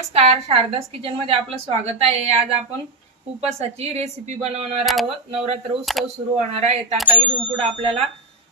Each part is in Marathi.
नमस्कार, शारदास किचन मध्ये आपलं स्वागत आहे। आज आपण उपासाची रेसिपी बनवणार आहोत। नवरात्र उत्सव सुरू होणार आहे, आता इथून पुढे आपल्याला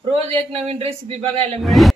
रोज एक नवीन रेसिपी बघायला मिळेल।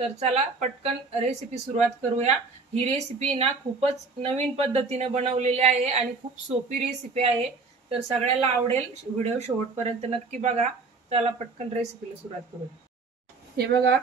तर चला पटकन रेसिपी सुरुवात करूया। ही रेसिपी ना खूपच नवीन पद्धतीने बनवलेली आहे आणि खूप सोपी रेसिपी आहे, तर सगळ्यांना आवडेल। व्हिडिओ शेवटपर्यंत नक्की बघा। चला पटकन रेसिपीला सुरुवात करूया। हे बघा,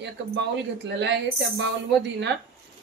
एक बाउल घेतलेला आहे। त्या बाउल मध्ये ना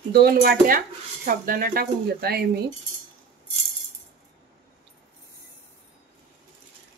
2 वाट्या साबुदाणा टाकून घेत आहे मी।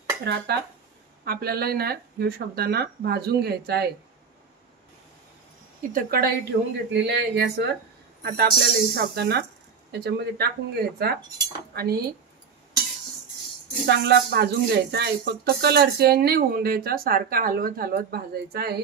तर आता आपल्याला ना हे साबुदाणा भाजून घ्यायचा आहे। इथं कढई ठेवून घेतलेली आहे गॅसवर। आता आपल्याला हे साबुदाणा याच्यामध्ये टाकून घ्यायचा आणि चांगला भाजून घ्यायचा आहे। फक्त कलर चेंज नाही होऊन द्यायचा, सारखा हलवत हलवत भाजायचा आहे,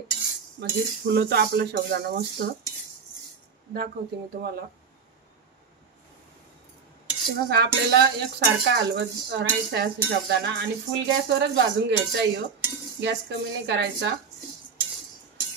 म्हणजे फुलतो आपला साबुदाणा मस्त। दाखवते मी तुम्हाला। बघा, आपल्याला एक सारखा हलवत राहायचा आहे असं साबुदाणा, आणि फुल गॅसवरच भाजून घ्यायचा आहे। गॅस कमी नाही करायचा,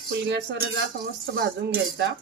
फुल गॅसवरच असं मस्त भाजून घ्यायचा।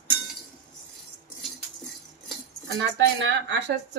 आणि आता आहे ना अशाच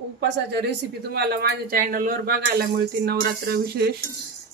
उपासाच्या रेसिपी तुम्हाला माझ्या चॅनलवर बघायला मिळतील, नवरात्र विशेष।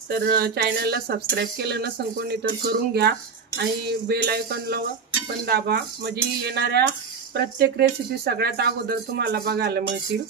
तर चॅनलला सबस्क्राइब केलं नसेल कोणी तर करून घ्या, आणि बेल आयकॉनला पण दाबा, म्हणजे येणाऱ्या प्रत्येक रेसिपी सगळ्यात अगोदर तुम्हाला बघायला मिळतील।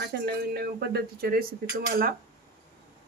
अशा नवीन नवीन पद्धतीच्या रेसिपी तुम्हाला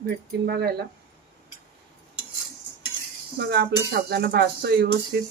भेटतील बघायला। बघा, आपला साबुदाणा भाजतोय व्यवस्थित।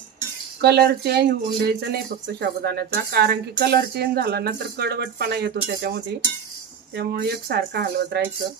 कलर चेंज होऊन द्यायचा नाही फक्त साबुदाण्याचा, कारण की कलर चेंज झाला ना तर कडवटपणा येतो त्याच्यामध्ये, त्यामुळे एकसारखा हलवत राहायचं।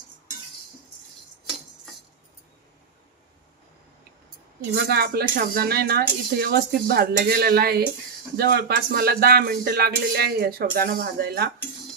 हे बघा, आपला साबुदाणा आहे ना इथे व्यवस्थित भाजला गेलेला आहे। जवळपास मला 10 मिनिटं लागलेले आहे साबुदाणा भाजायला,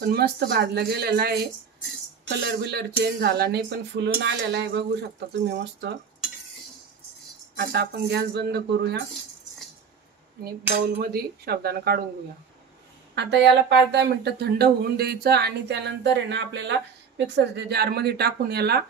पण मस्त भाजला गेलेला आहे। कलर बिलर चेंज झाला नाही, पण फुलून आलेला आहे, बघू शकता तुम्ही मस्त। आता आपण गॅस बंद करूया आणि बाउल मध्ये साबुदाणा काढून घेऊया। आता याला 5-10 मिनिटं थंड होऊन द्यायचं, आणि त्यानंतर आहे ना आपल्याला मिक्सरच्या जार मध्ये टाकून याला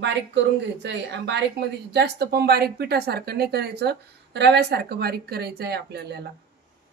बारीक करून घ्यायचं आहे। बारीक मध्ये जास्त पण बारीक पिठासारखं नाही करायचं, रव्यासारखं बारीक करायचं आहे आपल्याला। याला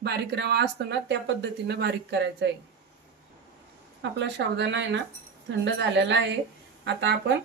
बारीक रवा असतो ना त्या पद्धतीने बारीक करायचं आहे। आपला साबुदाणा आहे ना थंड झालेला आहे। आता आपण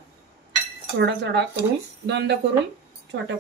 थोडा थोडा करून दोनदा करून छोट्या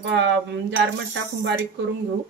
जार मध्ये टाकून बारीक करून घेऊ।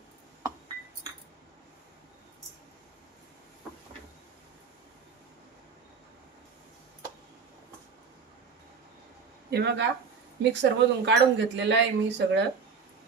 हे बघा, मिक्सर मधून काढून घेतलेलं आहे मी सगळं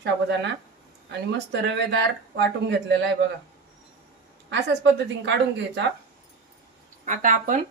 साबुदाणा, आणि मस्त रवेदार वाटून घेतलेला आहे। बघा, अशाच पद्धतीने काढून घ्यायचा। आता आपण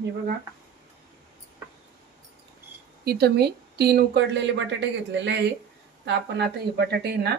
हे बघा, इथं मी 3 उकडलेले बटाटे घेतलेले आहे। तर आपण आता हे बटाटे ना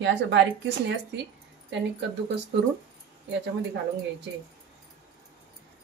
हे असे बारीक किसणी असती त्यांनी कद्दूकस करून याच्यामध्ये घालून घ्यायचे।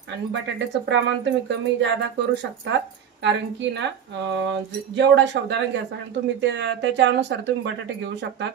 आणि बटाट्याचं प्रमाण तुम्ही कमी जादा करू शकता, कारण की ना जेवढा साबुदाणा घ्यायचा आणि तुम्ही त्याच्या अनुसार तुम्ही बटाटे घेऊ शकता।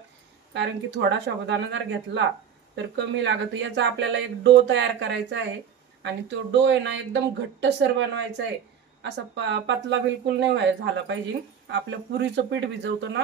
कारण की थोडा साबुदाणा जर घेतला तर कमी लागत। याचा आपल्याला एक डो तयार करायचा आहे, आणि तो डो आहे ना एकदम घट्टसर बनवायचा आहे। असा पतला बिलकुल नाही झाला पाहिजे। आपलं पुरीचं पीठ भिजवतो ना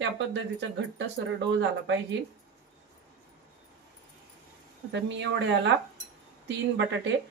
त्या पद्धतीचा घट्टसर डो झाला पाहिजे। आता मी एवढ्याला 3 बटाटे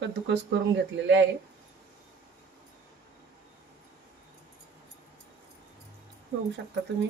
कद्दूकस करून घेतलेले आहे, बघू शकता तुम्ही।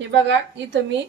हे बघा, इथं मी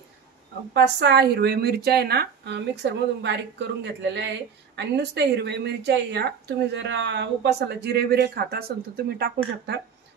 5-6 हिरव्या मिरच्या आहे ना मिक्सर मधून बारीक करून घेतलेल्या आहे। आणि नुसत्या हिरव्या मिरच्या या तुम्ही जर उपासाला जिरे बिरे खाता असाल तर तुम्ही टाकू शकता,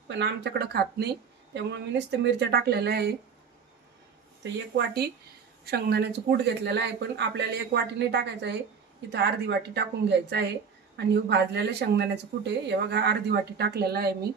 पण आमच्याकडे खात नाही त्यामुळे मी नुसत्या मिरच्या टाकलेल्या आहे। तर 1 वाटी शेंगदाण्याचं कूट घेतलेलं आहे, पण आपल्याला 1 वाटी नाही टाकायचं आहे, इथं अर्धी वाटी टाकून घ्यायचं आहे। आणि भाजलेलं शेंगदाण्याचं कूट आहे, हे बघा अर्धी वाटी टाकलेलं आहे मी।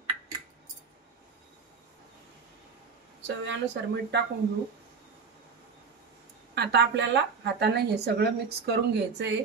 चवीनुसार मीठ टाकून घेऊ। आता आपल्याला हाताने हे सगळं मिक्स करून घ्यायचंय,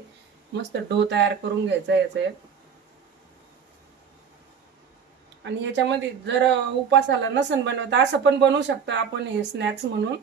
मस्त डो तयार करून घ्यायचा याचा। आणि याच्यामध्ये जर उपासाला नसन बनवता असं पण बनवू शकता आपण हे स्नॅक्स म्हणून,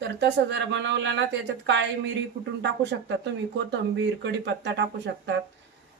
तर तसं जर बनवलं ना त्याच्यात काळी मिरी कुटून टाकू शकता तुम्ही, कोथिंबीर कढीपत्ता टाकू शकतात,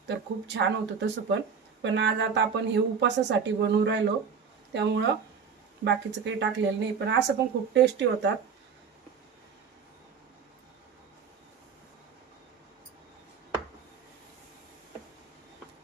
तर खूप छान होतं तसं. पण आज आता आपण हे उपासासाठी बनवू राहिलो त्यामुळं बाकीचं काही टाकलेलं नाही, पण असं पण खूप टेस्टी होतात.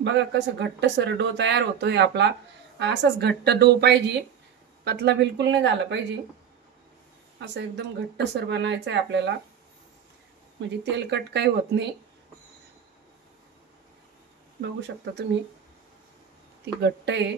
बघा कसं घट्टसर डो तयार होतोय आपला. असाच घट्ट डो पाहिजे, पतला बिलकुल नाही झाला पाहिजे. असं एकदम घट्टसर बनायचं आहे आपल्याला, म्हणजे तेलकट काही होत नाही. बघू शकता तुम्ही ती घट्ट आहे.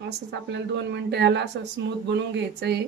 असंच आपल्याला 2 मिनिटं याला असं स्मूथ बनवून घ्यायचं आहे,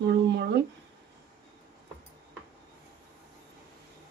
मळून मळून.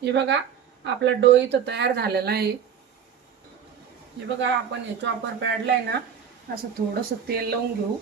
हे बघा आपला डो इथं तयार झालेला आहे. हे बघा आपण हे चॉपर पॅडला आहे ना असं थोडंसं तेल लावून घेऊ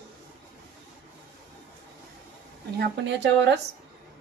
आणि आपण याच्यावरच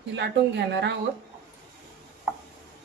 हे लाटून घेणार आहोत.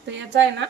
तर याचा आहे ना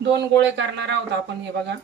दोन गोळे करणार आहोत आपण. हे बघा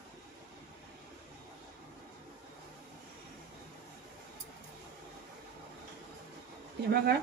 हे बघा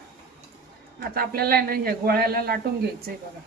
आता आपल्याला आहे ना ह्या गोळ्याला लाटून घ्यायचंय. बघा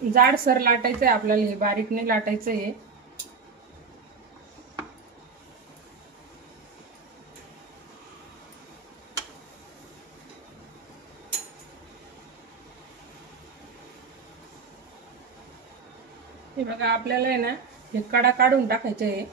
जाडसर लाटायचंय आपल्याला, हे बारीक नाही लाटायचंय. हे बघा आपल्याला आहे ना हे कडा काढून टाकायचे आहे,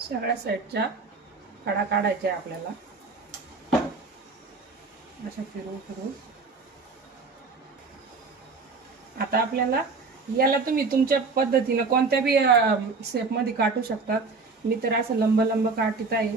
सगळ्या साईडच्या कडा काढायच्या आपल्याला अशा फिरून फिरून. आता आपल्याला याला तुम्ही तुमच्या पद्धतीने कोणत्या बी शेप मध्ये काटू शकतात. मी तर असं लंब लंब काटत आहे.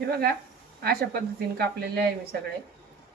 हे बघा अशा पद्धतीने कापलेले आहे मी सगळे.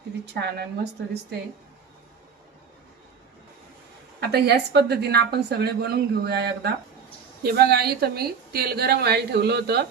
किती छान आणि मस्त दिसते. आता याच पद्धतीने आपण सगळे बनवून घेऊया एकदा. हे बघा इथं मी तेल गरम व्हायला ठेवलं होतं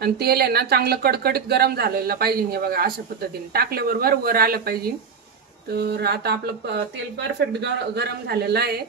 आणि तेल आहे ना चांगलं कडकडीत गरम झालेलं पाहिजे. हे बघा अशा पद्धतीने टाकल्याबरोबर वर आलं पाहिजे. तर आता आपलं तेल परफेक्ट गरम झालेलं आहे.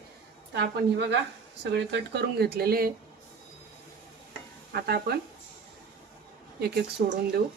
तर आपण हे बघा सगळे कट करून घेतलेले आहे. आता आपण एक एक सोडून देऊ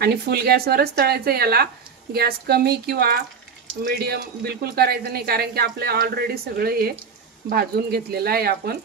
आणि फुल गॅसवरच तळायचं. याला गॅस कमी किंवा मीडियम बिलकुल करायचं नाही, कारण की आपले ऑलरेडी सगळं हे भाजून घेतलेलं आहे, आपण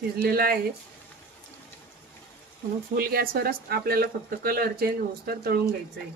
शिजलेलं आहे. म्हणून फुल गॅसवरच आपल्याला फक्त कलर चेंज होऊस तर तळून घ्यायचं आहे.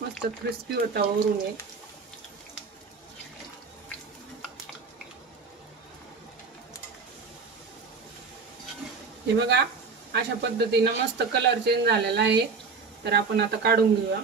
मस्त क्रिस्पी होता वरून हे. हे बघा अशा पद्धतीने मस्त कलर चेंज झालेला आहे. तर आपण आता काढून घेऊया.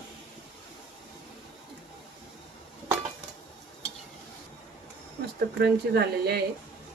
मस्त क्रंची झालेले आहे.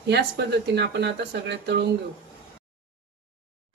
याच पद्धतीने आपण आता सगळे तळून घेऊ.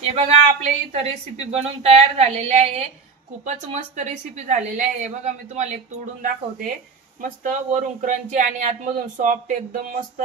हे बघा आपले इथं रेसिपी बनवून तयार झालेली आहे. खूपच मस्त रेसिपी झालेली आहे. हे बघा मी तुम्हाला एक तोडून दाखवते. मस्त वरून क्रंची आणि आतमधून सॉफ्ट एकदम मस्त.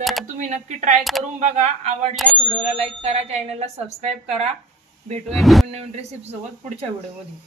तर तुम्ही नक्की ट्राय करून बघा. आवडल्यास व्हिडिओला लाईक करा, चॅनलला सबस्क्राईब करा. भेटूया नवीन नवीन रेसिपी सोबत पुढच्या व्हिडिओमध्ये.